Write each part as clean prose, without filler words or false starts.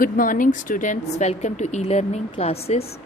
Good morning students, welcome to e-learning classes.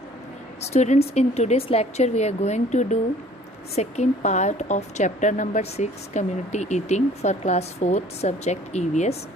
Students, in today's lecture we are going to do second part of chapter number 6 community eating for class 4th subject EVS.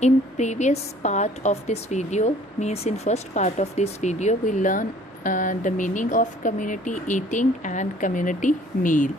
In previous part of this video, means in first part of this video, we learn the meaning of community eating and community meal.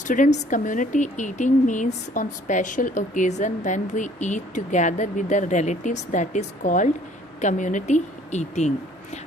Students, community eating means on special occasion when we eat together with our relatives, that is called community eating.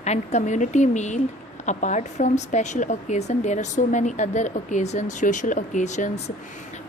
And community meal, apart from special occasion, there are so many other occasions, social occasions,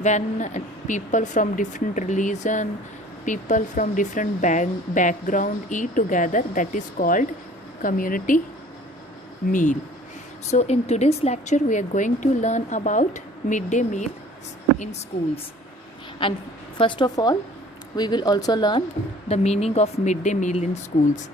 when people from different religion, people from different background eat together, that is called community meal. So in today's lecture we are going to learn about midday meal in schools, and first of all we will also learn the meaning of midday meal in schools.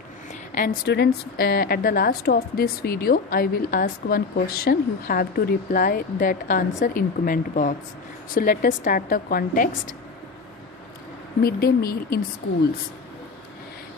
And students, at the last of this video I will ask one question. You have to reply that answer in comment box. So let us start the context. Midday meal in schools.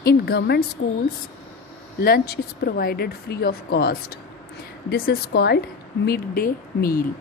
In government schools, lunch is provided free of cost. This is called mid day meal.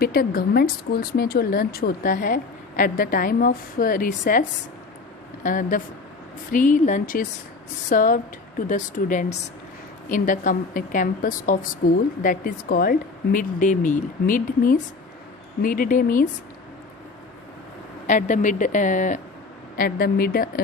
बेटा, government schools में जो lunch होता है at the time of recess, the free lunch is served to the students in the campus of school, that is called midday meal. Midday means at the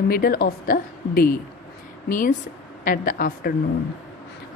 middle of the day, means at the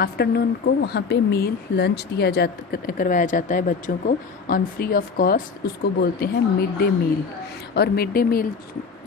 afternoon को वहाँ पे मील lunch करवाया जाता है बच्चों को on free of cost. उसको बोलते हैं मिड डे मील. और मिड डे मील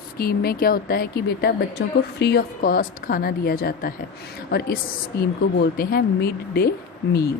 स्कीम में क्या होता है कि बेटा बच्चों को फ्री ऑफ कॉस्ट खाना दिया जाता है, और इस स्कीम को बोलते हैं mid day meal.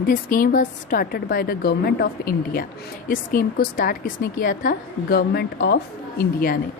This scheme was started by the government of India. इस स्कीम को स्टार्ट किसने किया था? गवर्नमेंट ऑफ इंडिया ने.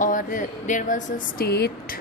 और there was a state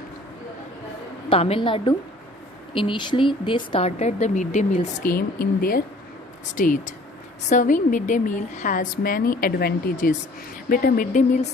Tamil Nadu. Initially, they started the midday meal scheme in their state. Serving midday meal has many advantages. बेटा, midday meal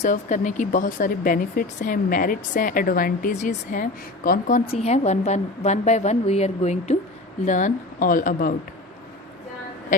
सर्व करने की बहुत सारे benefits हैं, merits हैं, advantages हैं. कौन कौन सी हैं? One by one we are going to learn all about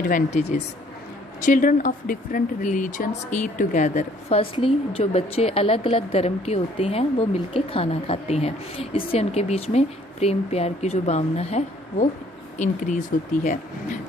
advantages. Children of different religions eat together. Firstly, जो बच्चे अलग अलग धर्म के होते हैं वो मिलके खाना खाते हैं. इससे उनके बीच में प्रेम प्यार की जो भावना है वो इंक्रीज होती है.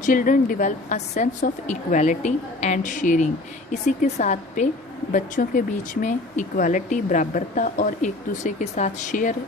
Children develop a sense of equality and sharing. इसी के साथ पे बच्चों के बीच में इक्वालिटी, बराबरता और एक दूसरे के साथ शेयर,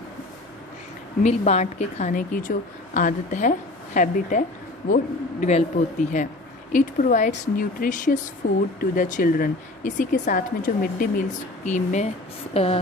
मिल बांट के खाने की जो आदत है, हैबिट है, वो डिवेल्प होती है. It provides nutritious food to the children. इसी के साथ में जो मिड डे मील स्कीम में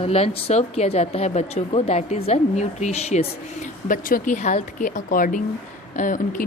लंच सर्व किया जाता है बच्चों को, दैट इज़ अ न्यूट्रिशियस. बच्चों की हेल्थ के अकॉर्डिंग उनकी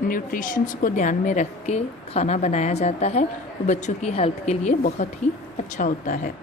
न्यूट्रिशंस को ध्यान में रख के खाना बनाया जाता है. वो बच्चों की हेल्थ के लिए बहुत ही अच्छा होता है.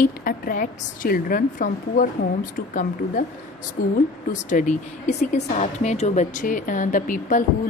It attracts children from poor homes to come to the school to study. इसी के साथ में जो बच्चे the people who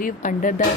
live under the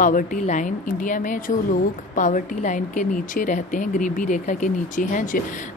poverty line, India में जो लोग पावर्टी लाइन के नीचे रहते हैं, गरीबी रेखा के नीचे हैं,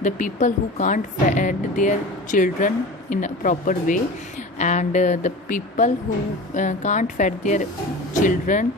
the people who can't feed their children in a proper way, and the people who can't feed their children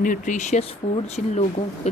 nutritious food,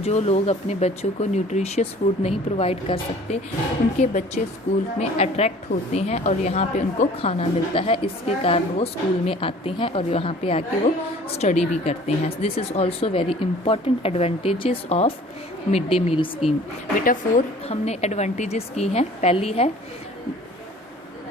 जो लोग अपने बच्चों को न्यूट्रिशियस फूड नहीं प्रोवाइड कर सकते, उनके बच्चे स्कूल में अट्रैक्ट होते हैं और यहाँ पे उनको खाना मिलता है. इसके कारण वो स्कूल में आते हैं और यहाँ पे आके वो स्टडी भी करते हैं. This is also very important advantages of mid day meal scheme. बेटा, 4 हमने एडवांटेजेस की हैं. पहली है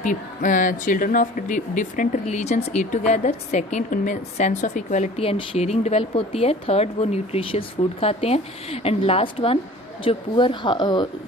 children of different religions eat together. Second, उनमें sense of equality and sharing develop होती है. थर्ड, वो न्यूट्रिशियस फूड खाते हैं. एंड लास्ट वन, जो पुअर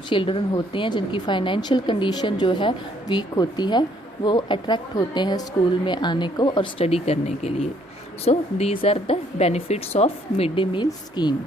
चिल्ड्रन होते हैं, जिनकी फाइनेंशियल कंडीशन जो है वीक होती है, वो अट्रैक्ट होते हैं स्कूल में आने को और स्टडी करने के लिए. So these are the benefits of mid day meal scheme.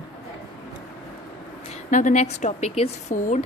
Now the next topic is food,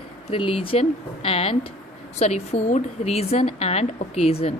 food, region and occasion.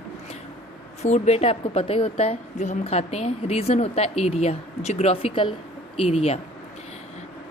Food बेटा आपको पता ही होता है जो हम खाते हैं. रीज़न होता है एरिया, जियोग्राफिकल एरिया.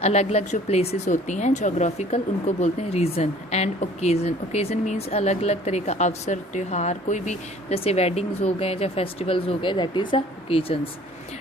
अलग अलग जो प्लेसेस होती हैं जोग्राफिकल, उनको बोलते हैं region. And occasion, occasion means अलग अलग तरह का अवसर, त्यौहार, कोई भी जैसे वेडिंग्स हो गए या फेस्टिवल्स हो गए, that is a occasions.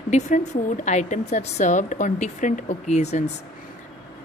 Different food items are served on different occasions.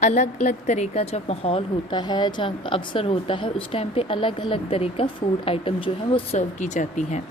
अलग अलग तरह का जब माहौल होता है, जहाँ अवसर होता है, उस टाइम पे अलग अलग तरह का फूड आइटम जो है वो सर्व की जाती हैं।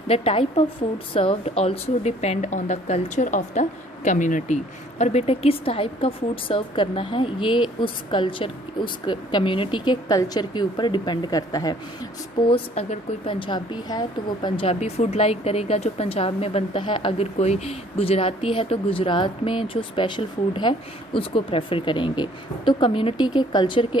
The type of food served also depend on the culture of the community. और बेटा किस टाइप का फूड सर्व करना है ये उस कल्चर, उस कम्युनिटी के कल्चर के ऊपर डिपेंड करता है। सपोज अगर कोई पंजाबी है तो वो पंजाबी फूड लाइक करेगा जो पंजाब में बनता है। अगर कोई गुजराती है तो गुजरात में जो स्पेशल फूड है उसको प्रेफर करेंगे। तो कम्युनिटी के कल्चर के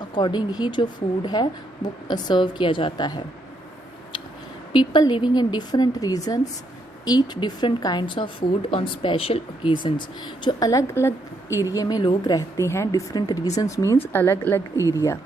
अकॉर्डिंग ही जो फूड है वो सर्व किया जाता है। People living in different regions eat different kinds of food on special occasions. जो अलग अलग एरिया में लोग रहते हैं, डिफरेंट रीजन्स मीन्स अलग अलग एरिया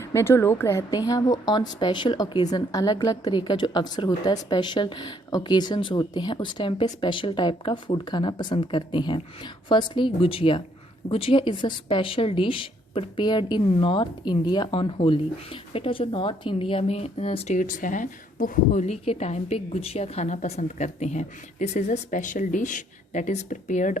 में जो लोग रहते हैं वो ऑन स्पेशल ओकेजन, अलग अलग तरह का जो अवसर होता है, स्पेशल ओकेजन्स होते हैं, उस टाइम पे स्पेशल टाइप का फूड खाना पसंद करते हैं। Firstly gujiya. Gujiya is a special dish prepared in north India on Holi. बेटा जो नॉर्थ इंडिया में स्टेट्स हैं वो होली के टाइम पे गुजिया खाना पसंद करते हैं। This is a special dish that is prepared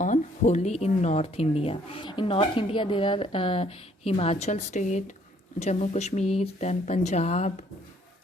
on Holi in north India. In north India there are Himachal state, Jammu Kashmir, than Punjab,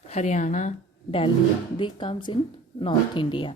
Haryana, Delhi, they comes in north India.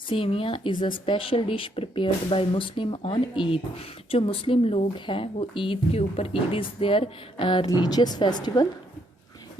Seviyan is a special dish prepared by Muslim on Eid. जो Muslim लोग हैं वो ईद के ऊपर, Eid is their religious festival,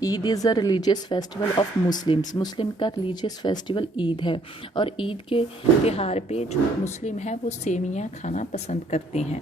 Eid is a religious festival of Muslims. Muslim का religious festival Eid है और ईद के त्यौहार पे जो मुस्लिम हैं वो सेवियाँ खाना पसंद करते हैं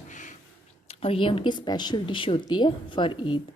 और ये उनकी स्पेशल डिश होती है for Eid.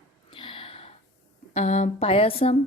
Payasam,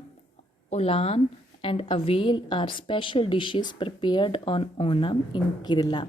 olan and avail are special dishes prepared on Onam in Kerala.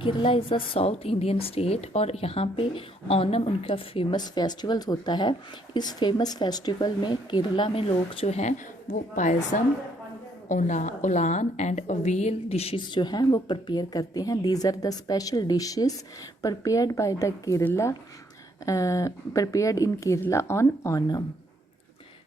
Kerala is a South Indian state और यहाँ पे ओनम उनका फेमस फेस्टिवल होता है। इस फेमस फेस्टिवल में केरला में लोग जो हैं वो पायसम, ओलान एंड अवेल डिशेस जो हैं वो प्रिपेयर करते हैं। These are the special dishes prepared by the Kerala, prepared in Kerala on Onam.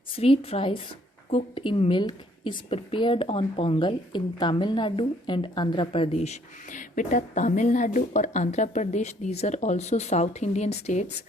Sweet rice cooked in milk is prepared on Pongal in Tamil Nadu and Andhra Pradesh. बेटा तमिलनाडु और Andhra Pradesh, these are also south Indian states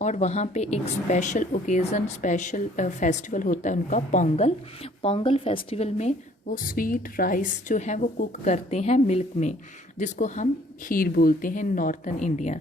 और वहाँ पे एक special occasion, special festival होता है उनका Pongal. Pongal festival में वो स्वीट राइस जो है वो कुक करते हैं मिल्क में, जिसको हम खीर बोलते हैं नॉर्थन इंडिया।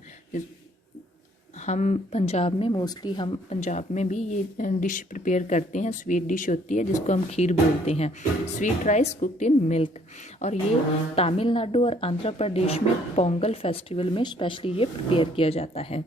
हम पंजाब में मोस्टली, हम पंजाब में भी ये डिश प्रिपेयर करते हैं, स्वीट डिश होती है जिसको हम खीर बोलते हैं, sweet rice cooked in milk. और ये तमिलनाडु और आंध्र प्रदेश में पोंगल फेस्टिवल में स्पेशली ये प्रिपेयर किया जाता है।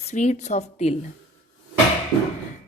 स्वीट्स ऑफ तिल,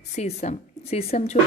सीसम, सीसम जो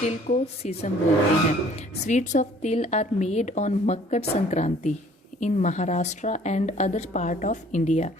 तिल को सीसम बोलते हैं। Sweets of til are made on Makar Sankranti in Maharashtra and other part of India.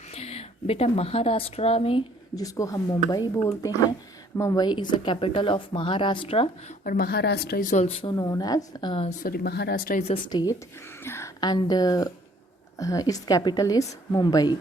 बेटा महाराष्ट्र में, जिसको हम मुंबई बोलते हैं, Mumbai is a capital of Maharashtra और Maharashtra is also known as Maharashtra is a state and its capital is Mumbai.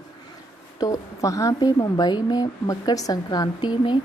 तो वहाँ पे मुंबई में मकर संक्रांति में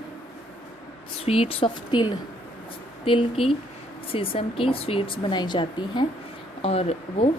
स्वीट्स ऑफ तिल, तिल की, सीसम की स्वीट्स बनाई जाती हैं और वो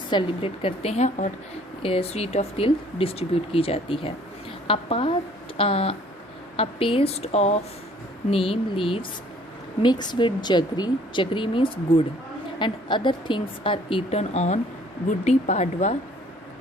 सेलिब्रेट करते हैं और स्वीट ऑफ तिल डिस्ट्रीब्यूट की जाती है। A paste of neem leaves mix with jaggery, jaggery means gur, and other things are eaten on Gudi Padwa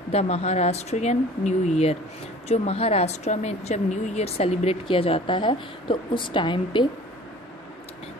the Maharashtrian new year. जो महाराष्ट्र में जब न्यू ईयर सेलिब्रेट किया जाता है तो उस टाइम पे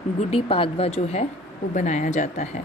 गुड्डी पाडवा जो है वो बनाया जाता है।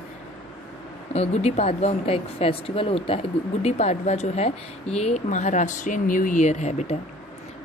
गुड्डी पाडवा उनका एक फेस्टिवल होता है। गुड्डी पाडवा जो है ये महाराष्ट्रियन न्यू ईयर है बेटा,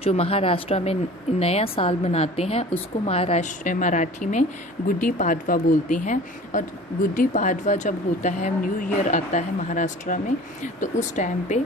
जो महाराष्ट्र में नया साल मनाते हैं उसको मराठी में गुड्डी पाडवा बोलते हैं। और गुड्डी पाडवा जब होता है, न्यू ईयर आता है महाराष्ट्र में, तो उस टाइम पे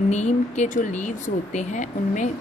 नीम के जो लीव्स होते हैं उनमें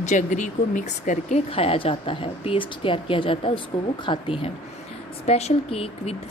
जगरी को मिक्स करके खाया जाता है, पेस्ट तैयार किया जाता है, उसको वो खाते हैं। Special cake with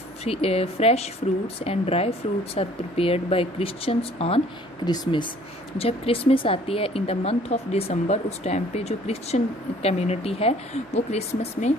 fresh fruits and dry fruits are prepared by Christians on Christmas. जब क्रिसमस आती है in the month of December, उस टाइम पे जो क्रिश्चियन कम्युनिटी है वो क्रिसमस में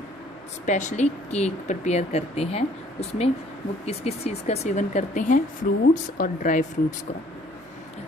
स्पेशली केक प्रिपेयर करते हैं. उसमें वो किस किस चीज़ का सेवन करते हैं? फ्रूट्स और ड्राई फ्रूट्स का.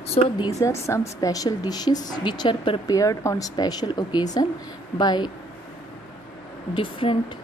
So these are some special dishes which are prepared on special occasion by different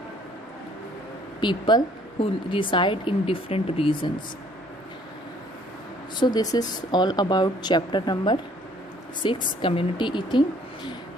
people who reside in different regions. So this is all about chapter number 6, community eating.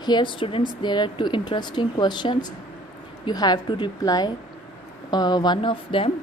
Here students, there are 2 interesting questions. You have to reply one of them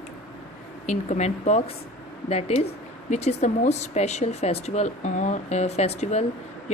in comment box. That is, which is the most special festival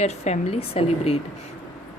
your family celebrate?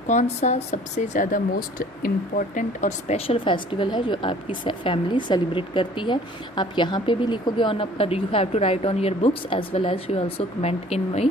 कौन सा सबसे ज़्यादा most important और special festival है जो आपकी family celebrate करती है? आप यहाँ पे भी लिखोगे on you have to write on your books as well as you also comment in my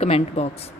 comment box.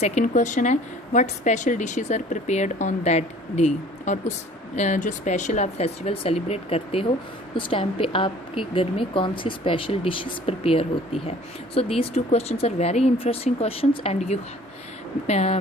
Second question है, what special dishes are prepared on that day? और उस जो स्पेशल आप फेस्टिवल सेलिब्रेट करते हो उस time पे आपके घर में कौन सी स्पेशल डिशेस प्रिपेयर होती है? So these 2 questions are very interesting questions and you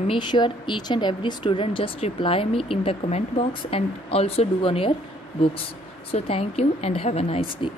make sure each and every student just reply me in the comment box and also do on your books. So thank you and have a nice day.